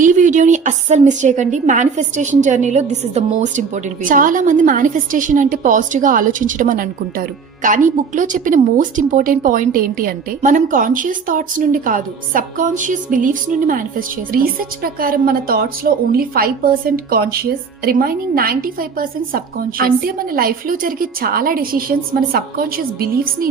ఈ వీడియోని అస్సలు మిస్ చేయకండి. మేనిఫెస్టేషన్ జర్నీలో this is the most important video. చాలా మంది మేనిఫెస్టేషన్ అంటే పాజిటివ్ గా ఆలోచించడం అని అనుకుంటారు. కానీ బుక్ లో చెప్పిన మోస్ట్ ఇంపార్టెంట్ పాయింట్ ఏంటి అంటే మనం కాన్షియస్ థాట్స్ నుండి కాదు, సబ్ కాన్షియస్ బిలీఫ్స్ నుండి మేనిఫెస్ట్ చేస్తాం. రీసెర్చ్ ప్రకారం మన థాట్స్ లో only 5% conscious, remaining 95% sub conscious. అంటే మన లైఫ్ లో జరిగే చాలా డెసిషన్స్ మన సబ్ కాన్షియస్ బిలీఫ్స్ ని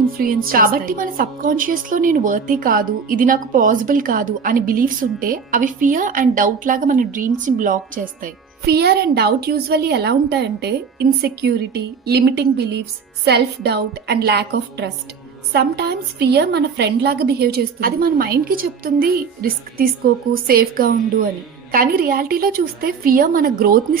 ఇన్ఫ్లుయెన్స్ కాబట్టి మన సబ్ కాన్షియస్ లో నేను వర్తీ కాదు, ఇది నాకు పాసిబుల్ కాదు అని బిలీఫ్స్ ఉంటే అవి ఫియర్ అండ్ డౌట్ లాగా మన డ్రీమ్స్ ని బ్లాక్ చేస్తాయి. ఫియర్ అండ్ డౌట్ యూజువల్లీ ఎలా ఉంటాయంటే insecurity, limiting beliefs, self doubt and lack of trust. Some times fear మన ఫ్రెండ్ లాగా బిహేవ్ చేస్తుంది. అది మన మైండ్ కి చెప్తుంది రిస్క్ తీసుకోకు, సేఫ్ గా ఉండు అని. కానీ రియాలిటీలో చూస్తే ఫియర్ మన గ్రోత్ ని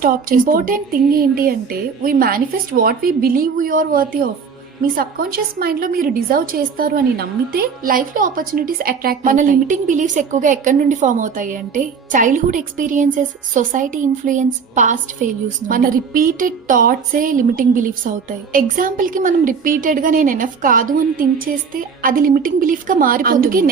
స్టాప్ చేస్తుంది. ఇంపార్టెంట్ థింగ్ ఏంటి అంటే we manifest what we believe we are worthy of. మీ సబ్ కాన్షియస్ మైండ్ లో మీరు డిజర్వ్ చేస్తారు అని నమ్మితే లైఫ్ లో ఆపర్చునిటీస్ అట్రాక్ట్. మన లిమిటింగ్ బిలీఫ్స్ ఎక్కువగా ఎక్కడి నుండి ఫామ్ అవుతాయి అంటే childhood experiences, society influence, past failures. మన రిపీటెడ్ థాట్స్ ఏ లిమిటింగ్ బిలీఫ్స్ అవుతాయి. ఎగ్జాంపుల్ కి మనం రిపీటెడ్ గా నేను ఎనఫ్ కాదు అని థింక్ చేస్తే అది లిమిటింగ్ బిలీఫ్ గా మారిపోతుంది. అందుకే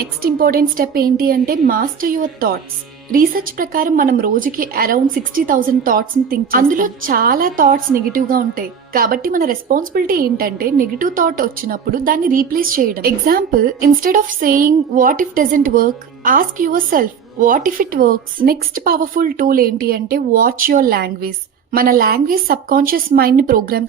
నెక్స్ట్ ఇంపార్టెంట్ స్టెప్ ఏంటి అంటే మాస్టర్ యువర్ థాట్స్. రీసెర్చ్ ప్రకారం మనం రోజుకి అరౌండ్ 60,000 థాట్స్ ని థింక్ చేస్తాం. అందులో చాలా థాట్స్ నెగిటివ్ గా ఉంటాయి. కాబట్టి మన రెస్పాన్సిబిలిటీ ఏంటంటే నెగిటివ్ థాట్ వచ్చినప్పుడు దాన్ని రీప్లేస్ చేయడం. Example, instead of saying what if doesn't work, ask your self what if it works. Next powerful tool ఏంటి అంటే వాచ్ యువర్ లాంగ్వేజ్. మన లాంగ్వేజ్ సబ్ కాన్షియస్ మైండ్ ని ప్రోగ్రామ్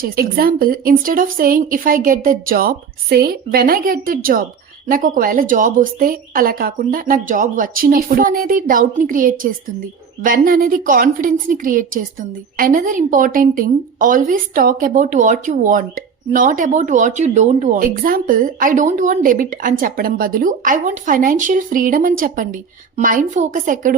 చేస్తుంది. Example, instead of saying if I get that job, say when I get that job. నాకు ఒకవేళ job వస్తే, అలా కాకుండా నాకు జాబ్ వచ్చినప్పుడు అనేది డౌట్ ని క్రియేట్ చేస్తుంది. వెన్ అనేది కాన్ఫిడెన్స్ ని క్రియేట్ చేస్తుంది. Another important thing, always talk about what you want, not about what you don't want. Example, I don't want debit అని చెప్పడం బదులు ఐ వాంట్ ఫైనాన్షియల్ ఫ్రీడమ్ అని చెప్పండి. మైండ్ ఫోకస్ ఎక్కడ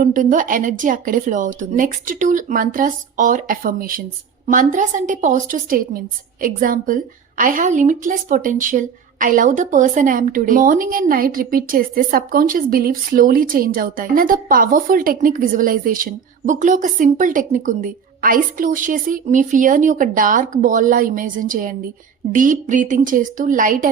ఉంటుందో ఎనర్జీ అక్కడే ఫ్లో అవుతుంది. Next tool mantras or affirmations. Mantras అంటే positive statements. Example, I have limitless potential, I love the person I'm today. Morning and night repeat చేస్తే subconscious belief slowly change అవుతాయి. Another powerful technique visualisation. Book లో ఒక simple technique ఉంది. Eyes close చేసి మీ fear ని ఒక dark ball లా ఇమాజిన్ చేయండి. డీప్ బ్రీతింగ్ చేస్తూ లైట్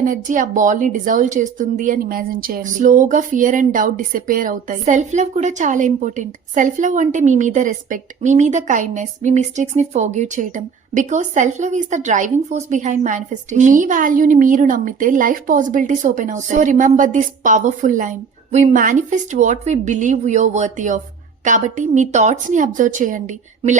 ఎనర్జీ ఆ బాల్ ని డిజాల్వ్ చేస్తుంది అని ఇమాజిన్ చేయండి. స్లోగా ఫియర్ అండ్ డౌట్ డిసపియర్ అవుతాయి. సెల్ఫ్ లవ్ కూడా చాలా ఇంపార్టెంట్. సెల్ఫ్ లవ్ అంటే మీ మీద రెస్పెక్ట్, మీ మీద కైండ్నెస్, మీ మిస్టేక్స్ ని ఫర్గివ్ చేయడం. Because self love is the driving force behind manifestation. మీ వాల్యూని మీరు నమ్మితే లైఫ్ పాసిబిలిటీస్ ఓపెన్ అవుతాయి. So remember this powerful line, we manifest what we believe we're worthy of. కాబట్టి మీ థాట్స్ ని అబ్జర్వ్ చేయండి, మీ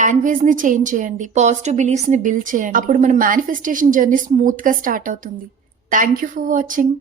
లాంగ్వేజ్ ని చేంజ్ చేయండి, పాజిటివ్ బిలీఫ్స్ ని బిల్డ్ చేయండి. అప్పుడు మన మేనిఫెస్టేషన్ జర్నీ స్మూత్ గా స్టార్ట్ అవుతుంది. Thank you for watching.